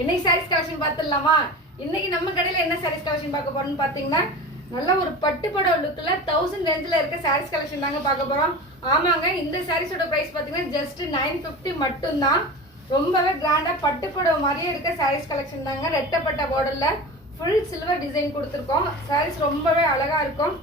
இன்னைக்கு சாரீஸ் கலெக்ஷன் பார்த்துடலாமா? இன்னைக்கு நம்ம கடையில என்ன சாரீஸ் கலெக்ஷன் பார்க்க போறோம்னு பாத்தீங்கன்னா, நல்ல ஒரு பட்டு புடவை லுக்ல 1000 ரேஞ்சில இருக்க சாரீஸ் கலெக்ஷன் தாங்க பார்க்க போறோம். ஆமாங்க, இந்த சாரீஸோட பிரைஸ் பாத்தீங்கன்னா ஜஸ்ட் 950 மட்டும் தான். ரொம்பவே கிராண்டா பட்டு புடவை மாதிரியே இருக்க சாரீஸ் கலெக்ஷன் தாங்க. ரெட்டப்பட்ட பார்டர்ல ஃபுல் சில்வர் டிசைன் கொடுத்துருக்கோம். சாரீஸ் ரொம்பவே அழகா இருக்கும்.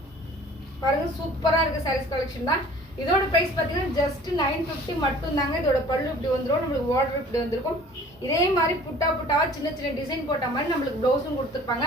பாருங்க, சூப்பரா இருக்க சாரீஸ் கலெக்ஷன் தான். இதோட பிரைஸ் பாத்தீங்கன்னா ஜஸ்ட் 950 மட்டும் தாங்க. இதோட பல்லு இப்படி வந்துடும், நம்மளுக்கு பார்டர் இப்படி வந்திருக்கும். இதே மாதிரி புட்டாவா சின்ன சின்ன டிசைன் போட்ட மாதிரி நம்மளுக்கு ப்ளவுஸும் கொடுத்துருப்பாங்க.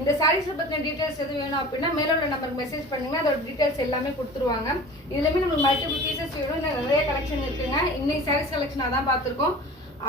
இந்த சாரீஸை பற்றின டீட்டெயில்ஸ் எது வேணும் அப்படின்னா மேலே உள்ள நம்பருக்கு மெசேஜ் பண்ணுங்க. அதோட டீட்டெயில்ஸ் எல்லாமே கொடுத்துருவாங்க. இதுலேயுமே நம்மளுக்கு மல்டிபிள் பீசஸ் வேணும். நிறைய கலெக்ஷன் இருக்குங்க. இன்னைக்கு சாரீஸ் கலெக்ஷன் அதான் பார்த்துருக்கோம்.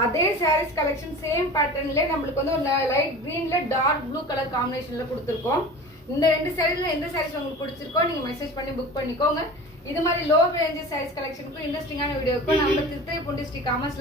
அதே சாரீஸ் கலெக்ஷன் சேம் பேட்டர்ன்லேயே நம்மளுக்கு வந்து ஒரு லைட் க்ரீன்ல டார்க் ப்ளூ கலர் காம்பினேஷன்ல கொடுத்துருக்கோம். இந்த ரெண்டு சாரீஸ்ல எந்த சாரீஸ் உங்களுக்கு பிடிச்சிருக்கோ நீங்க மெசேஜ் பண்ணி புக் பண்ணிக்கோங்க. இது மாதிரி லோ ரேஞ்ச் சாரீஸ் கலெக்ஷனுக்கும் இன்ட்ரெஸ்டிங்கான வீடியோக்கும் நம்ம திருத்திரை புண்டி Shri commerce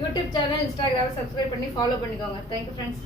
YouTube channel, Instagram subscribe பண்ணி ஃபாலோ பண்ணிக்கோங்க. Thank you friends.